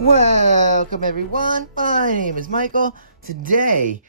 Welcome everyone, my name is Michael. Today,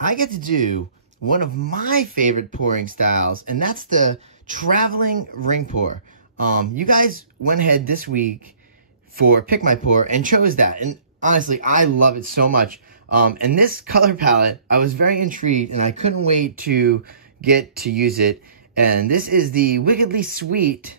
I get to do one of my favorite pouring styles, and that's the traveling ring pour. You guys went ahead this week for Pick My Pour and chose that, and honestly, I love it so much. And this color palette, I was very intrigued, and I couldn't wait to get to use it. And this is the Wickedly Sweet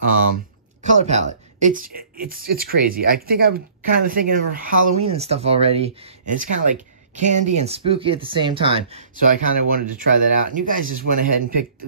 color palette. It's crazy. I think I'm kind of thinking of Halloween and stuff already, and it's kind of like candy and spooky at the same time. So I kind of wanted to try that out, and you guys just went ahead and picked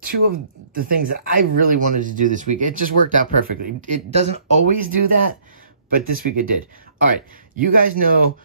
two of the things that I really wanted to do this week. It just worked out perfectly. It doesn't always do that, but this week it did. All right, you guys know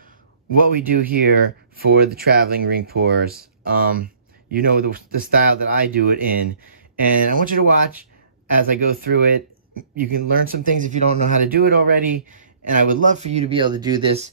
what we do here for the traveling ring pours. You know the style that I do it in, and I want you to watch as I go through it. You can learn some things if you don't know how to do it already, and I would love for you to be able to do this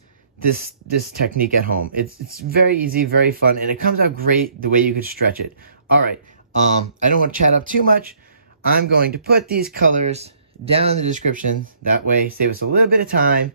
technique at home. It's very easy, very fun, and it comes out great the way you could stretch it. All right, I don't want to chat up too much. I'm going to put these colors down in the description. That way, save us a little bit of time.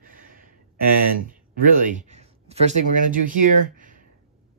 And really, the first thing we're going to do here,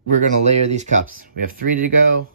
we're going to layer these cups. We have 3 to go.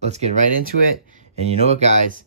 Let's get right into it. And you know what, guys?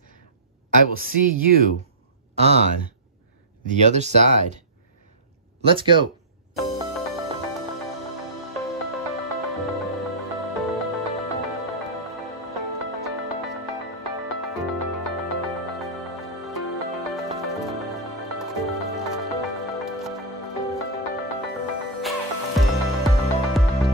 I will see you on the other side. Let's go.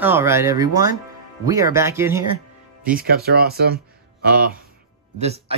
All right, everyone, we are back in here. These cups are awesome. I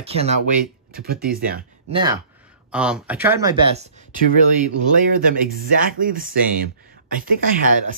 cannot wait to put these down. Now, I tried my best to really layer them exactly the same. I think I had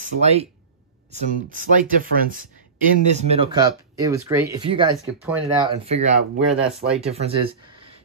some slight difference in this middle cup. It was great. If you guys could point it out and figure out where that slight difference is,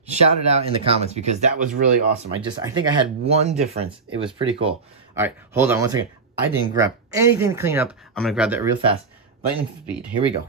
shout it out in the comments, because that was really awesome. I think I had one difference. It was pretty cool. All right, hold on one second. I didn't grab anything to clean up. I'm going to grab that real fast. Lightning speed. Here we go.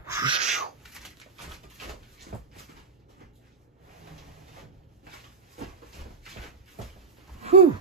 Whew.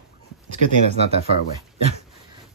It's a good thing that's not that far away.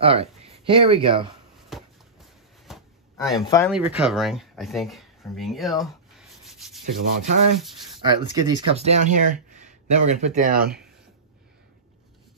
All right. Here we go. I am finally recovering, I think, from being ill. Took a long time. All right, let's get these cups down here. Then we're going to put down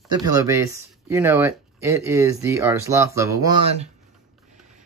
the pillow base. You know it. It is the Artist Loft Level 1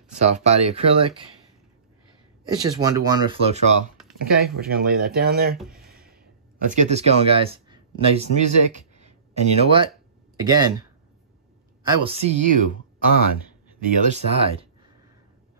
soft body acrylic. It's just 1-to-1 with Floetrol. Okay, we're just gonna lay that down there. Let's get this going, guys. Nice music. And you know what? Again, I will see you on the other side.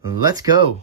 Let's go.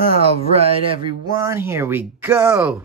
All right, everyone, here we go.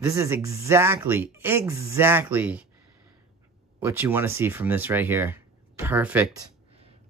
This is exactly what you want to see from this right here. Perfect.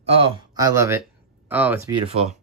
Oh, I love it. Oh, it's beautiful.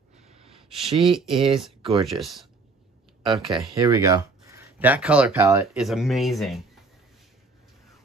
She is gorgeous. Okay, here we go. That color palette is amazing.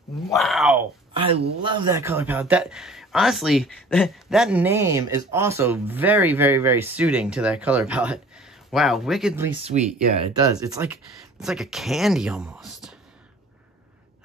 Wow, I love that color palette. That, honestly, that name is also very suiting to that color palette. Wow, wickedly sweet. Yeah, it does. It's like a candy almost.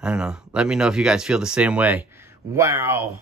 I don't know. Let me know if you guys feel the same way. Wow.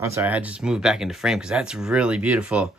I'm sorry, I had to just move back into frame because that's really beautiful.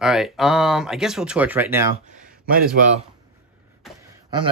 All right, I guess we'll torch right now. Might as well. I'm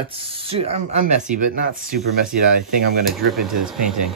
messy, but not super messy that I think I'm gonna drip into this painting.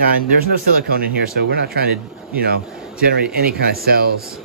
And there's no silicone in here, so we're not trying to, you know, generate any kind of cells.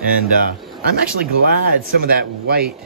And I'm actually glad some of that white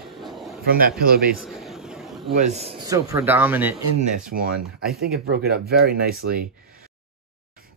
from that pillow base was so predominant in this one. I think it broke it up very nicely.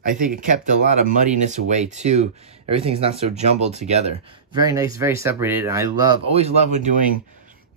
I think it kept a lot of muddiness away too. Everything's not so jumbled together. Very nice, very separated. And I always love when doing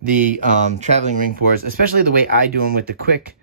the traveling ring pours, especially the way I do them with the quick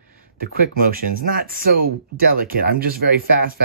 motions. Not so delicate. I'm just very fast.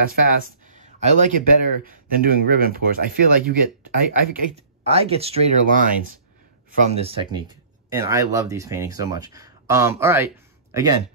I like it better than doing ribbon pours. I feel like you get, I get straighter lines from this technique. And I love these paintings so much. All right, again,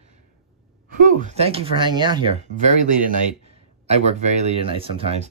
thank you for hanging out here. Very late at night. I work very late at night sometimes.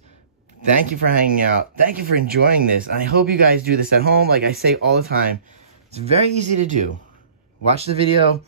Thank you for hanging out. Thank you for enjoying this. I hope you guys do this at home. Like I say all the time, it's very easy to do. Watch the video.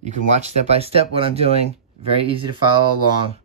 You can watch step by step what I'm doing. Very easy to follow along.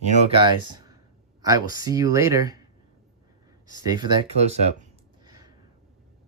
You know what, guys? I will see you later. Stay for that close-up.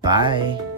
Bye.